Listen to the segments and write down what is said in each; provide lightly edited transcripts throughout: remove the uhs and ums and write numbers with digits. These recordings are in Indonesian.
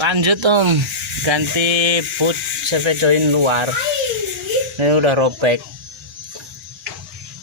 Lanjut Om, ganti boot CV join luar. Ini udah robek.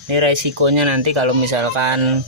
Ini resikonya nanti kalau misalkan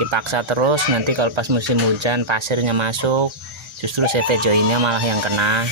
dipaksa terus, nanti kalau pas musim hujan pasirnya masuk, justru CV joinnya malah yang kena,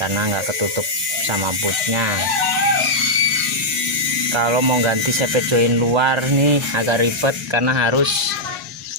karena nggak ketutup sama bootnya. Kalau mau ganti CV join luar nih agak ribet, karena harus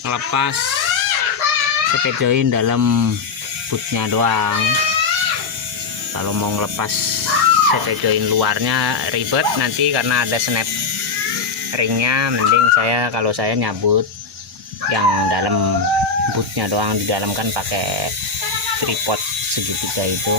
ngelepas CV join dalam bootnya doang. Kalau mau ngelepas CV join luarnya ribet nanti, karena ada snap ringnya. Mending kalau saya nyabut yang dalam bootnya doang. Di dalam kan pakai tripod segitiga itu.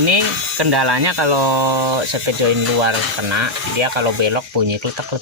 Ini kendalanya kalau CV join luar kena, dia kalau belok bunyi kletek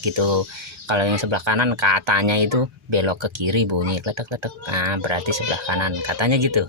gitu. Kalau yang sebelah kanan katanya itu belok ke kiri bunyi kletek. Nah, berarti sebelah kanan katanya gitu.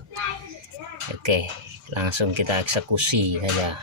Oke, langsung kita eksekusi aja.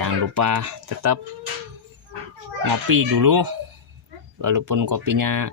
Jangan lupa tetap ngopi dulu, walaupun kopinya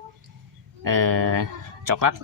coklat.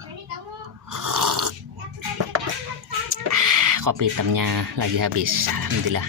Kopi hitamnya lagi habis, alhamdulillah.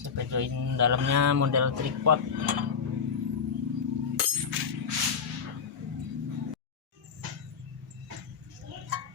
CV join dalamnya model tripod.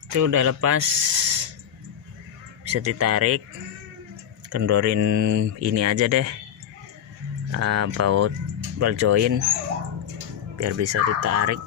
Itu udah lepas, bisa ditarik. Kendorin ini aja deh, baut ball join biar bisa ditarik.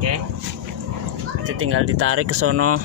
Oke, itu tinggal ditarik ke sono.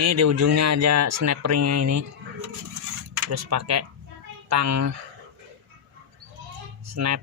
Ini di ujungnya aja snap ringnya ini, terus pakai tang snap,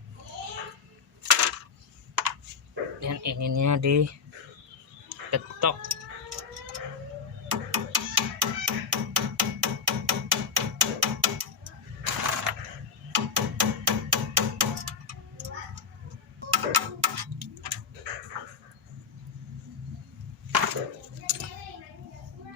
dan ininya diketok.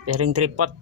Bearing tripod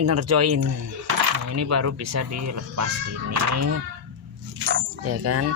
inner join. Nah, ini baru bisa dilepas gini, ya kan?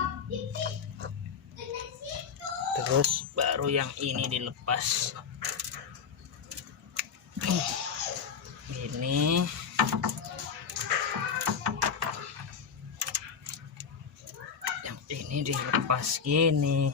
Terus baru yang ini dilepas. Ini yang ini dilepas gini.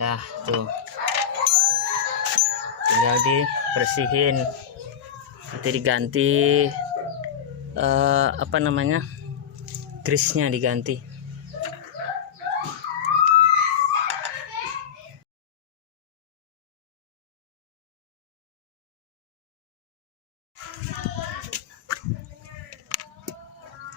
Nah, tuh. Tinggal dibersihin. Nanti diganti apa namanya, grease-nya diganti.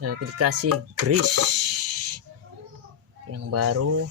Nah, dikasih grease yang baru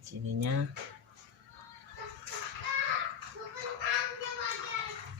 sininya,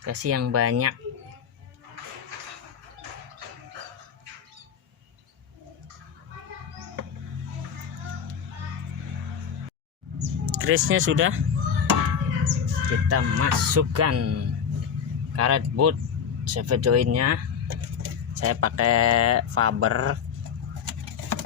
kasih yang banyak. Grease-nya sudah, kita masukkan karet boot CV joinnya. Saya pakai Faber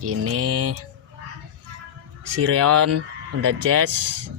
ini, Sirion, Honda Jazz,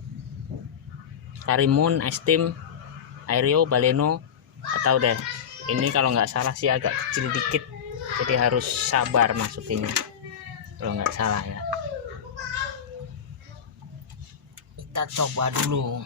Karimun, Esteem, Aereo, Baleno, atau deh ini kalau nggak salah sih agak kecil dikit, jadi harus sabar masukinnya kalau nggak salah ya. Kita coba dulu.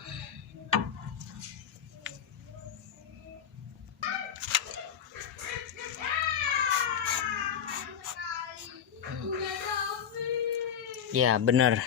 Ya bener,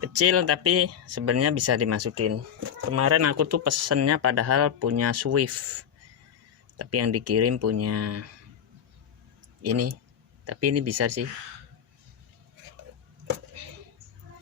kecil tapi sebenarnya bisa dimasukin. Kemarin aku tuh pesennya padahal punya Swift, tapi yang dikirim punya ini. Tapi ini bisa sih,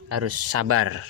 harus sabar.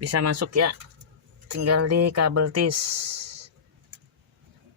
Bisa masuk ya, tinggal di kabel tis,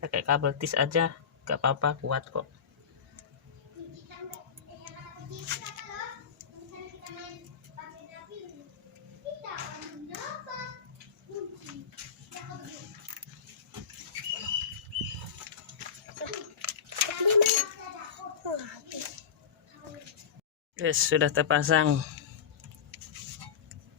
pakai kabel tis aja gak apa-apa, kuat kok. Yes, sudah terpasang,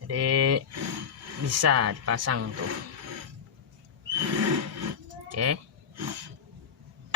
jadi bisa dipasang tuh. Oke,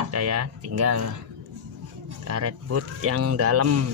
udah ya, tinggal karet boot yang dalam.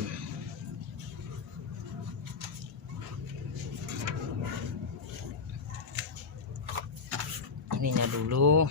Ininya dulu,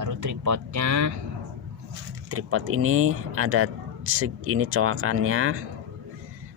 baru tripodnya. Tripod ini ada ini coakannya,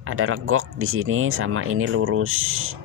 ada legok di sini, sama ini lurus.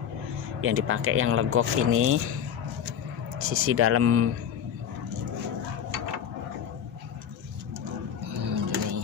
Yang dipakai yang legok ini sisi dalam. Gini.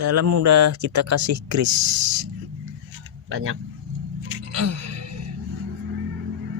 Dalam udah kita kasih grease banyak.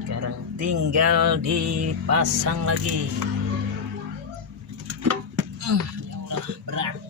Sekarang tinggal dipasang lagi. Ya Allah, berat.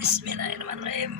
Bismillahirrahmanirrahim.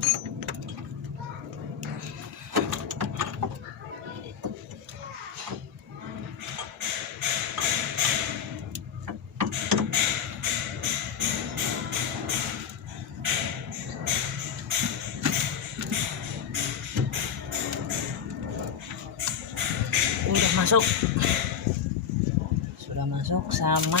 Sudah masuk sama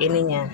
ininya,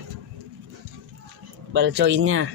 ball joinnya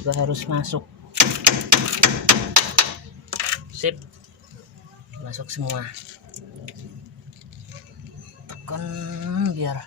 juga harus masuk. Sip, masuk semua. Tekan biar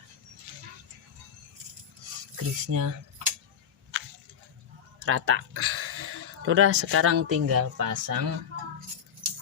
grease-nya rata. Udah, sekarang tinggal pasang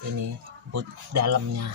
ini boot dalamnya.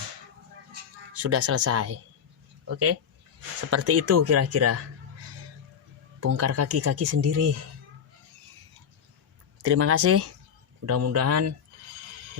Sudah selesai. Oke, seperti itu kira-kira. Bongkar kaki-kaki sendiri. Terima kasih. Mudah-mudahan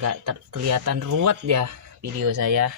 nggak kelihatan ruwet ya video saya.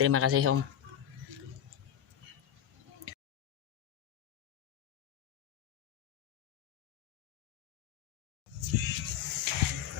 Terima kasih Om.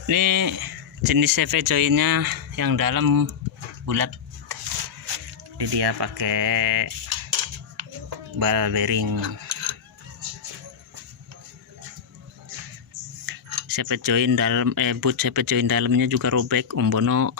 Ini jenis CV joinnya yang dalam bulat. Jadi dia pakai ball bearing. CV join dalam boot CV join dalamnya juga robek Om Bono.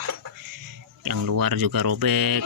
Yang luar juga robek.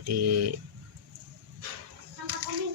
Jadi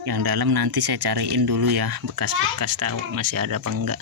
yang dalam nanti saya cariin dulu ya, bekas-bekas tahu masih ada apa enggak.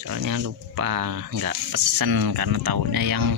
Soalnya lupa nggak pesen karena tahunya yang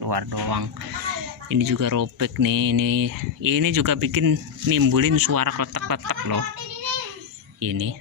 luar doang. Ini juga robek nih, ini juga bikin nimbulin suara kletak-kletak loh ini.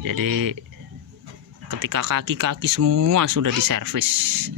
Jadi ketika kaki-kaki semua sudah diservis,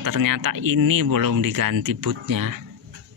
ternyata ini belum diganti bootnya,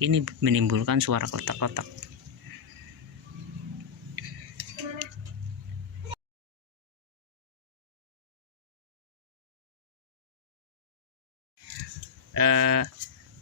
ini menimbulkan suara kletak-kletak.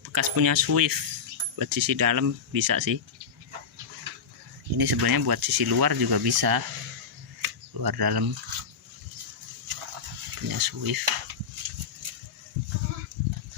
Bekas punya Swift buat sisi dalam bisa sih. Ini sebenarnya buat sisi luar juga bisa, luar dalam, punya Swift,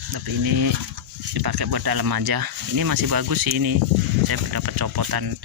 tapi ini dipakai buat dalam aja. Ini masih bagus sih, ini saya dapat copotan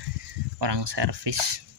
orang servis.